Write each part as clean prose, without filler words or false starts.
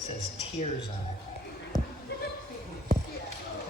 says tears on it.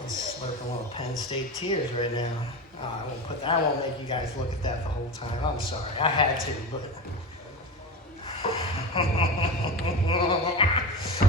He's slurping little Penn State tears right now. Oh, I won't put that. I won't make you guys look at that the whole time. I'm sorry. I had to, but.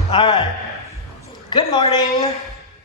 All right. Good morning.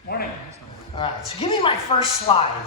Morning. All right. So give me my first slide.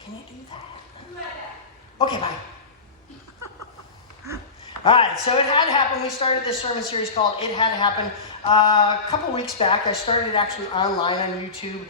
Can you do that? Okay, bye. All right, so it had happened. We started this sermon series called It Had Happened a couple weeks back. I started actually online on YouTube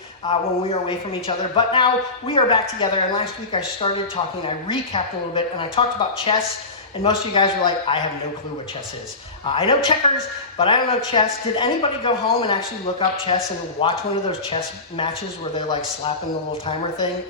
when we were away from each other, but now we are back together. And last week I started talking, I recapped a little bit, and I talked about chess. And most of you guys were like, I have no clue what chess is. I know checkers, but I don't know chess. Did anybody go home and actually look up chess and watch one of those chess matches where they're like slapping the little timer thing?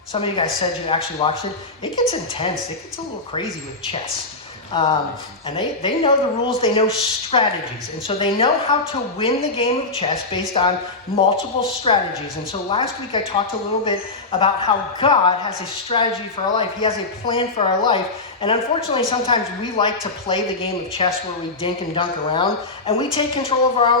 Some of you guys said you actually watched it. It gets intense. It gets a little crazy with chess. And they know the rules, they know strategies. And so they know how to win the game of chess based on multiple strategies. And so last week I talked a little bit about how God has a strategy for our life. He has a plan for our life. And unfortunately, sometimes we like to play the game of chess where we dink and dunk around. And we take control of our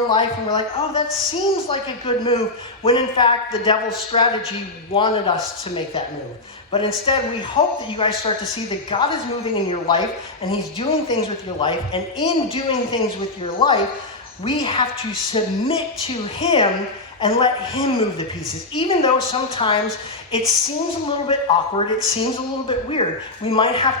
own life and we're like, oh, that seems like a good move. When in fact, the devil's strategy wanted us to make that move. But instead, we hope that you guys start to see that God is moving in your life and He's doing things with your life. And in doing things with your life, we have to submit to Him and let Him move the pieces. Even though sometimes it seems a little bit awkward, it seems a little bit weird. We might have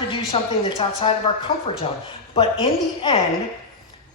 to do something that's outside of our comfort zone. But in the end,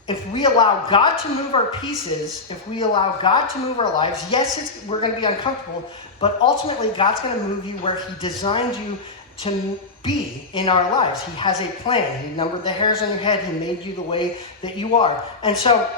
if we allow God to move our pieces, if we allow God to move our lives, yes, we're going to be uncomfortable, but ultimately God's going to move you where He designed you to be in our lives. He has a plan. He numbered the hairs on your head. He made you the way that you are. And so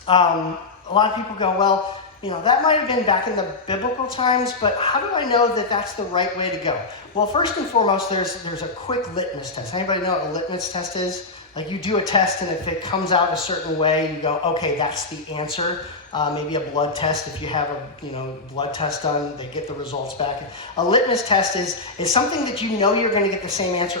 a lot of people go, well, that might have been back in the biblical times, but how do I know that that's the right way to go? Well, first and foremost, there's a quick litmus test. Anybody know what a litmus test is? Like you do a test, and if it comes out a certain way, you go, okay, that's the answer. Maybe a blood test. If you have a blood test done, they get the results back. A litmus test is something that you know you're going to get the same answer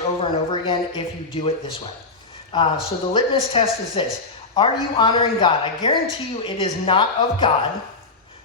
over and over again if you do it this way. So the litmus test is this. Are you honoring God? I guarantee you it is not of God.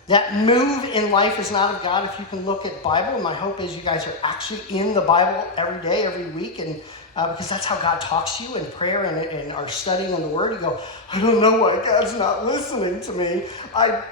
That move in life is not of God. If you can look at Bible, my hope is you guys are actually in the Bible every day, every week, and because that's how God talks to you in prayer and are studying in the Word. You go, I don't know why God's not listening to me. I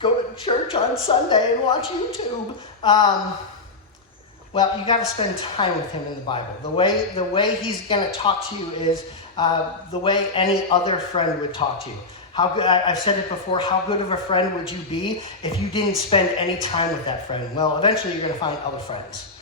go to church on Sunday and watch YouTube. Well, you got to spend time with Him in the Bible. The way He's going to talk to you is the way any other friend would talk to you. How good, I've said it before, how good of a friend would you be if you didn't spend any time with that friend? Well, eventually you're going to find other friends,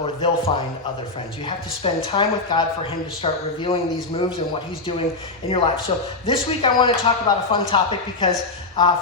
or they'll find other friends. You have to spend time with God for Him to start revealing these moves and what He's doing in your life. So this week I want to talk about a fun topic because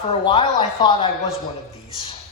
for a while I thought I was one of these.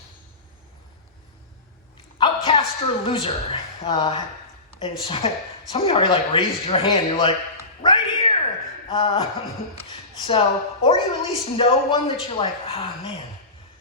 Outcast or loser. And so, some of you already raised your hand. You're like, right here. Or you at least know one that you're like, oh man,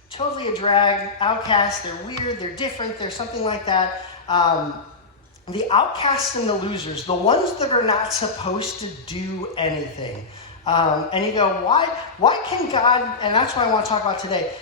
totally a drag, outcast, they're weird, they're different, they're something like that. The outcasts and the losers, the ones that are not supposed to do anything. And you go, why can God, and that's what I want to talk about today.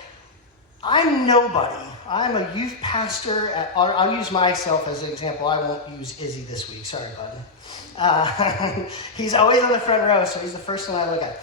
I'm nobody. I'm a youth pastor I'll use myself as an example. I won't use Izzy this week. Sorry, bud. He's always on the front row, so he's the first one I look at.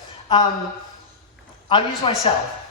I'll use myself.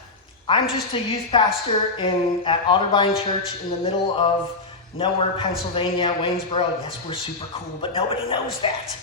I'm just a youth pastor at Otterbein Church in the middle of nowhere, Pennsylvania, Waynesboro. Yes, we're super cool, but nobody knows that.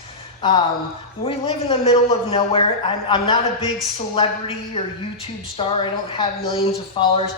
We live in the middle of nowhere. I'm not a big celebrity or YouTube star. I don't have millions of followers.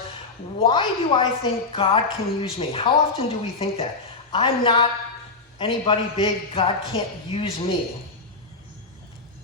Why do I think God can use me? How often do we think that? I'm not anybody big. God can't use me.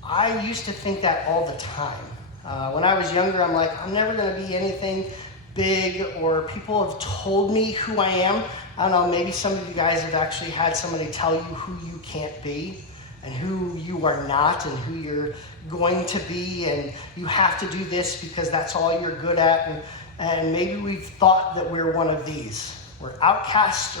I used to think that all the time. When I was younger, I'm like, I'm never going to be anything big, or people have told me who I am. I don't know, maybe some of you guys have actually had somebody tell you who you can't be and who you are not and who you're going to be, and you have to do this because that's all you're good at. And maybe we've thought that we're one of these. We're outcasts,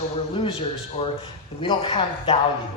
or we're losers, or we don't have value.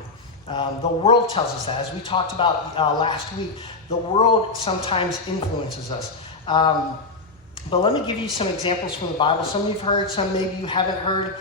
The world tells us that. As we talked about last week, the world sometimes influences us. But let me give you some examples from the Bible. Some you've heard, some maybe you haven't heard.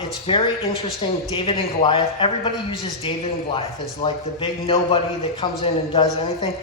It's very interesting, David and Goliath. Everybody uses David and Goliath as like the big nobody that comes in and does anything.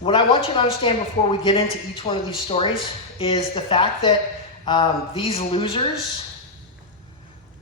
What I want you to understand before we get into each one of these stories is the fact that these losers,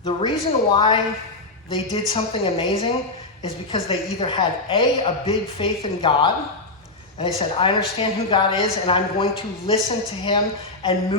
the reason why they did something amazing is because they either had a big faith in God, and they said, I understand who God is, and I'm going to listen to him and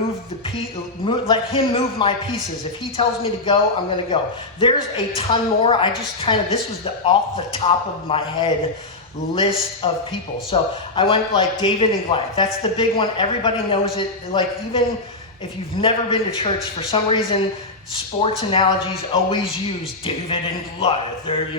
let him move my pieces. If he tells me to go, I'm going to go. There's a ton more. This was the off the top of my head list of people. So I went like David and Goliath. That's the big one. Everybody knows it. Like even if you've never been to church, for some reason, sports analogies always use David and Goliath. They're,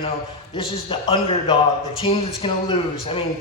this is the underdog, the team that's going to lose. I mean,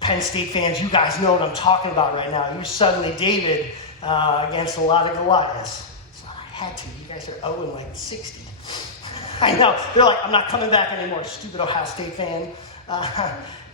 Penn State fans, you guys know what I'm talking about right now. You're suddenly David against a lot of Goliaths. So I had to. You guys are 0-60. I know. They're like, I'm not coming back anymore, stupid Ohio State fan.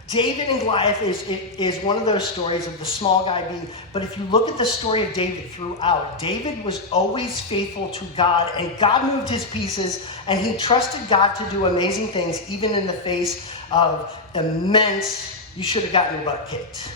David and Goliath is one of those stories of the small guy being, but if you look at the story of David throughout, David was always faithful to God, and God moved his pieces, and he trusted God to do amazing things, even in the face of immense, you should have gotten your butt kicked.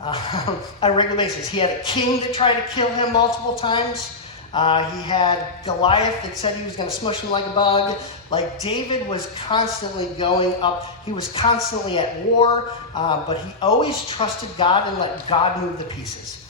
On a regular basis. He had a king that tried to kill him multiple times. He had Goliath that said he was going to smush him like a bug. Like David was constantly going up. He was constantly at war, but he always trusted God and let God move the pieces.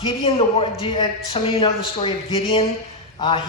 Gideon, some of you know the story of Gideon.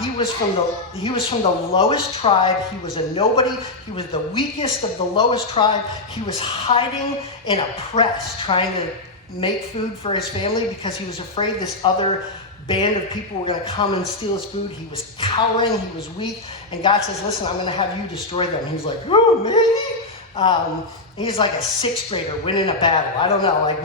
He was from the lowest tribe. He was a nobody. He was the weakest of the lowest tribe. He was hiding in a press, trying to make food for his family because he was afraid this other band of people were going to come and steal his food. He was cowering. He was weak. And God says, listen, I'm going to have you destroy them. He's like, oh, maybe? He's like a sixth grader winning a battle. I don't know, like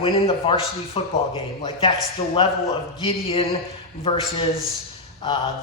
winning the varsity football game. Like that's the level of Gideon versus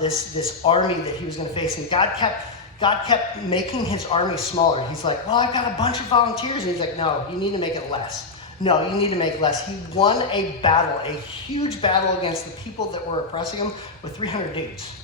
this army that he was going to face. And God kept making his army smaller. He's like, well, I've got a bunch of volunteers. And he's like, no, you need to make it less. No, you need to make less. He won a battle, a huge battle against the people that were oppressing him with 300 dudes.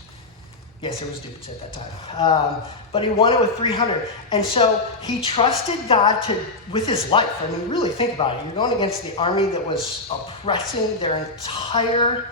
Yes, there was dudes at that time. But he won it with 300. And so he trusted God with his life. I mean, really think about it. You're going against the army that was oppressing their entire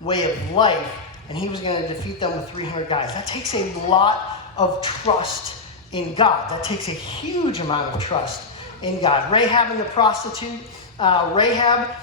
way of life, and he was going to defeat them with 300 guys. That takes a lot of trust in God. That takes a huge amount of trust in God. Rahab and the prostitute. Rahab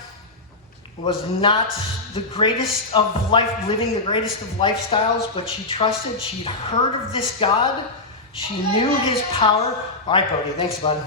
was not the greatest of life, living the greatest of lifestyles, but she trusted. She'd heard of this God. She knew his power. All right, Bodie, thanks, bud.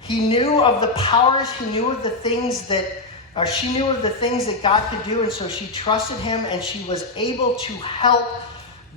He knew of the powers. He knew of the things she knew of the things that God could do, and so she trusted him, and she was able to help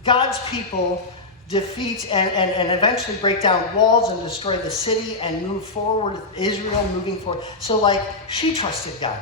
God's people defeat and eventually break down walls and destroy the city and move forward, Israel moving forward. So, she trusted God.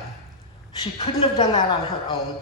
She couldn't have done that on her own.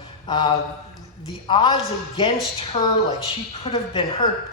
The odds against her, she could have been hurt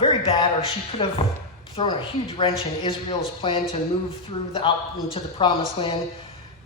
very bad, or she could have thrown a huge wrench in Israel's plan to move out into the promised land,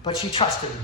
but she trusted him.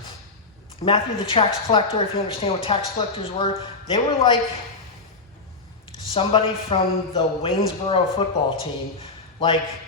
Matthew the tax collector, if you understand what tax collectors were, they were like somebody from the Waynesboro football team,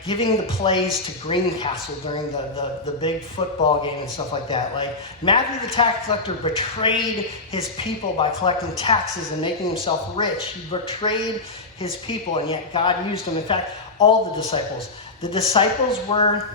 giving the plays to Greencastle during the big football game and stuff like that. Matthew the tax collector betrayed his people by collecting taxes and making himself rich. He betrayed his people, and yet God used him. In fact, all the disciples. The disciples were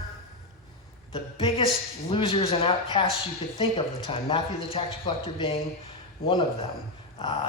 the biggest losers and outcasts you could think of at the time. Matthew the tax collector being one of them.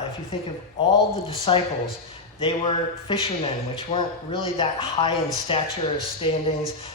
If you think of all the disciples, they were fishermen, which weren't really that high in stature or standings.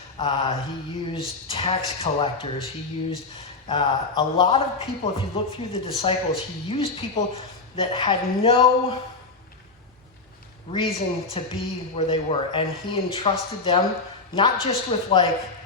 He used tax collectors. He used a lot of people. If you look through the disciples, he used people that had no reason to be where they were. And he entrusted them, not just with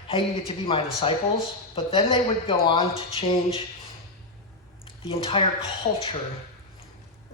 hey, you get to be my disciples, but then they would go on to change the entire culture.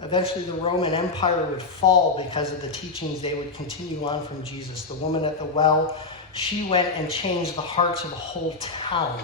Eventually the Roman Empire would fall because of the teachings they would continue on from Jesus. The woman at the well, she went and changed the hearts of a whole town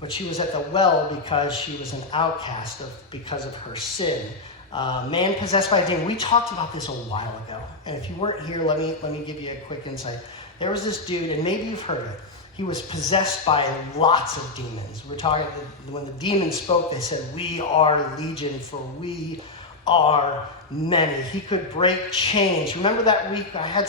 but she was at the well because she was an outcast because of her sin. Man possessed by a demon. We talked about this a while ago, and if you weren't here, let me give you a quick insight. There was this dude, and maybe you've heard it. He was possessed by lots of demons. We're talking, when the demons spoke, they said, "We are legion, for we are many." He could break chains. Remember that week I had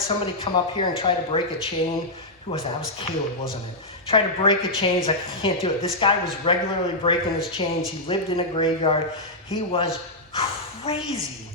somebody come up here and try to break a chain? Who was that? That was Caleb, wasn't it? Try to break a chain. He's like, "I can't do it." This guy was regularly breaking his chains. He lived in a graveyard. He was crazy.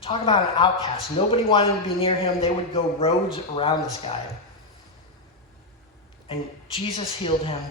Talk about an outcast. Nobody wanted to be near him. They would go roads around this guy. And Jesus healed him.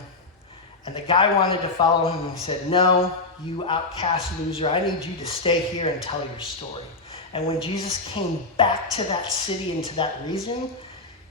And the guy wanted to follow him. And he said, "No, you outcast loser. I need you to stay here and tell your story." And when Jesus came back to that city and to that region,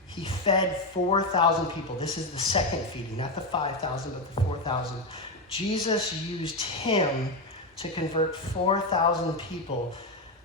he fed 4,000 people. This is the second feeding, not the 5,000, but the 4,000. Jesus used him to convert 4,000 people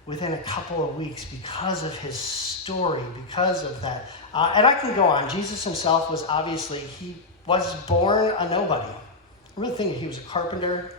within a couple of weeks because of his story, because of that. And I can go on. Jesus himself was he was born a nobody. I really think he was a carpenter.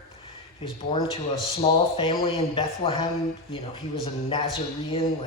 He was born to a small family in Bethlehem. He was a Nazarene.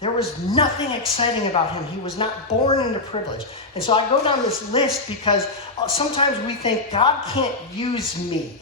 There was nothing exciting about him. He was not born into privilege. And so I go down this list because sometimes we think God can't use me.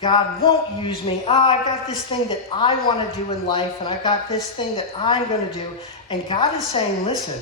God won't use me. I've got this thing that I want to do in life, and I've got this thing that I'm going to do. And God is saying, listen,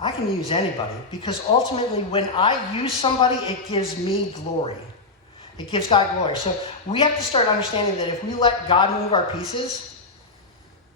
I can use anybody, because ultimately when I use somebody, it gives me glory. It gives God glory. So we have to start understanding that if we let God move our pieces,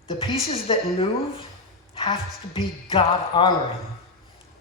the pieces that move have to be God-honoring.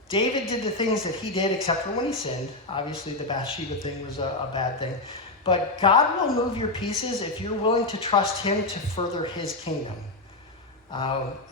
David did the things that he did, except for when he sinned. Obviously, the Bathsheba thing was a bad thing. But God will move your pieces if you're willing to trust him to further his kingdom.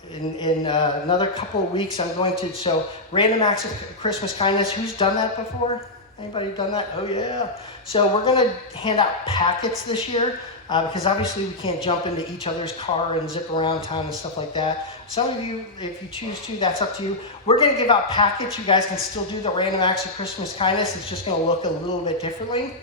In another couple of weeks, I'm going to, random acts of Christmas kindness. Who's done that before? Anybody done that? Oh, yeah. So we're going to hand out packets this year because obviously we can't jump into each other's car and zip around town and stuff like that. Some of you, if you choose to, that's up to you. We're going to give out packets. You guys can still do the random acts of Christmas kindness. It's just going to look a little bit differently.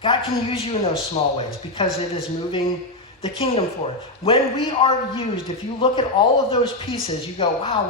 God can use you in those small ways because it is moving the kingdom forward. When we are used, if you look at all of those pieces, you go, wow,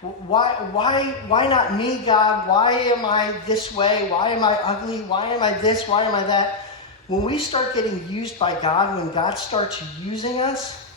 why not me, God? Why am I this way? Why am I ugly? Why am I this? Why am I that? When we start getting used by God, when God starts using us,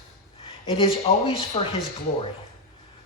it is always for his glory.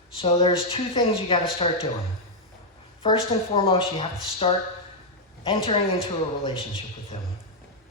So there's two things you got to start doing. First and foremost, you have to start entering into a relationship with him.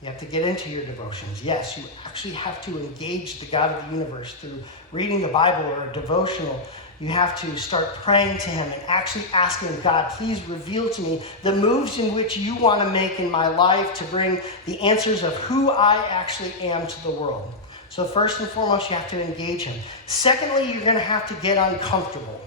You have to get into your devotions. Yes, you actually have to engage the God of the universe through reading the Bible or a devotional. You have to start praying to him and actually asking him, God, please reveal to me the moves in which you want to make in my life to bring the answers of who I actually am to the world. So first and foremost, you have to engage him. Secondly, you're going to have to get uncomfortable.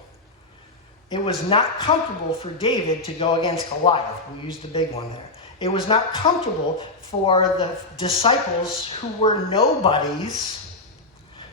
It was not comfortable for David to go against Goliath. We used the big one there. It was not comfortable for the disciples who were nobodies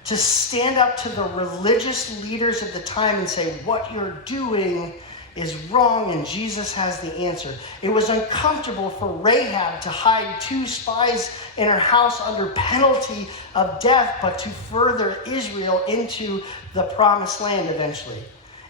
to stand up to the religious leaders of the time and say, what you're doing is wrong and Jesus has the answer. It was uncomfortable for Rahab to hide 2 spies in her house under penalty of death, but to further Israel into the promised land eventually.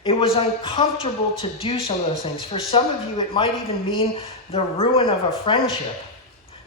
It was uncomfortable to do some of those things. For some of you, it might even mean the ruin of a friendship.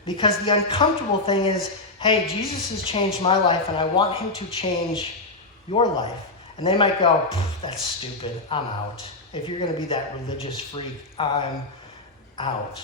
Because the uncomfortable thing is, hey, Jesus has changed my life and I want him to change your life. And they might go, that's stupid, I'm out. If you're going to be that religious freak, I'm out.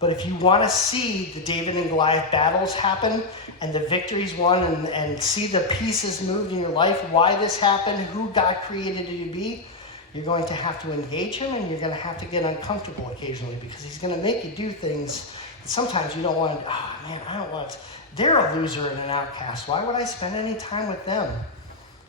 But if you want to see the David and Goliath battles happen and the victories won and see the pieces moved in your life, why this happened, who God created you to be, you're going to have to engage him and you're going to have to get uncomfortable occasionally because he's going to make you do things that sometimes you don't want to. Oh, man, I don't want to. They're a loser and an outcast. Why would I spend any time with them?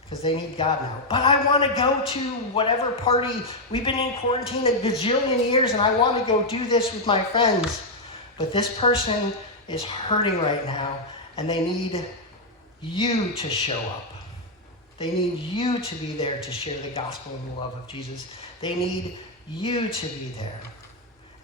Because they need God now. But I want to go to whatever party. We've been in quarantine a gajillion years and I want to go do this with my friends. But this person is hurting right now and they need you to show up. They need you to be there to share the gospel and the love of Jesus. They need you to be there.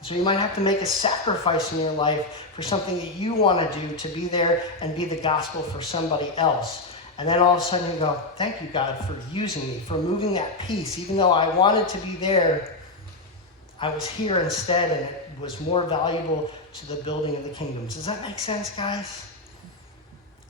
So you might have to make a sacrifice in your life for something that you want to do, to be there and be the gospel for somebody else. And then all of a sudden you go, thank you, God, for using me, for moving that piece. Even though I wanted to be there, I was here instead, and it was more valuable to the building of the kingdom. Does that make sense, guys?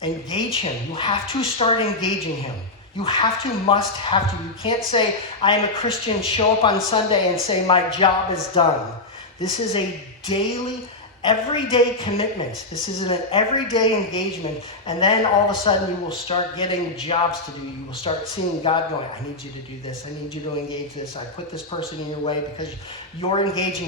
Engage him. You have to start engaging him. You have to, must have to. You can't say, I am a Christian, show up on Sunday and say, my job is done. This is a daily, everyday commitment. This is an everyday engagement. And then all of a sudden you will start getting jobs to do. You will start seeing God going, I need you to do this. I need you to engage this. I put this person in your way because you're engaging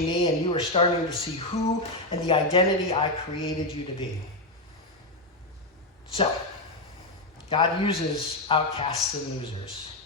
me, and you are starting to see who and the identity I created you to be. So, God uses outcasts and losers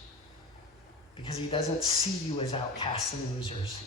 because he doesn't see you as outcasts and losers.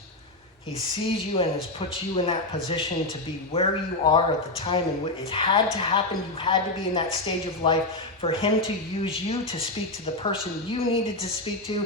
He sees you and has put you in that position to be where you are at the time, and it had to happen. You had to be in that stage of life for him to use you to speak to the person you needed to speak to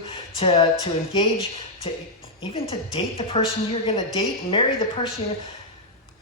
engage, even to date the person you're going to date, marry the person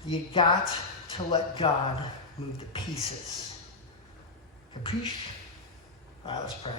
you got to let God move the pieces. Capiche? All right, let's pray.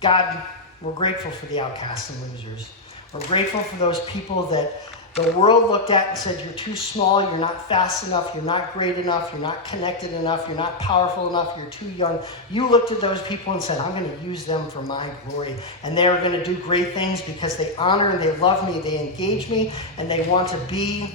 God, we're grateful for the outcasts and losers. We're grateful for those people that the world looked at and said, you're too small, you're not fast enough, you're not great enough, you're not connected enough, you're not powerful enough, you're too young. You looked at those people and said, I'm going to use them for my glory. And they're going to do great things because they honor and they love me, they engage me, and they want to be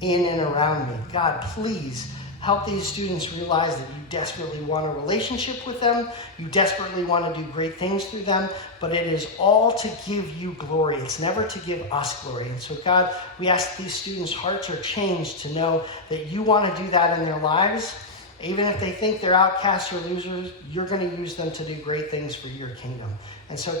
in and around me. God, please help these students realize that you desperately want a relationship with them. You desperately want to do great things through them, but it is all to give you glory. It's never to give us glory. And so, God, we ask that these students' hearts are changed to know that you want to do that in their lives. Even if they think they're outcasts or losers, you're going to use them to do great things for your kingdom. And so,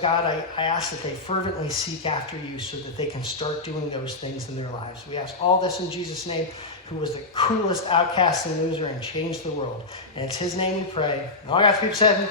God, I ask that they fervently seek after you so that they can start doing those things in their lives. We ask all this in Jesus' name, who was the cruelest outcast and loser and changed the world. And it's his name we pray. And all God's people said,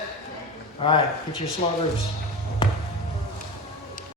all right, get your small groups.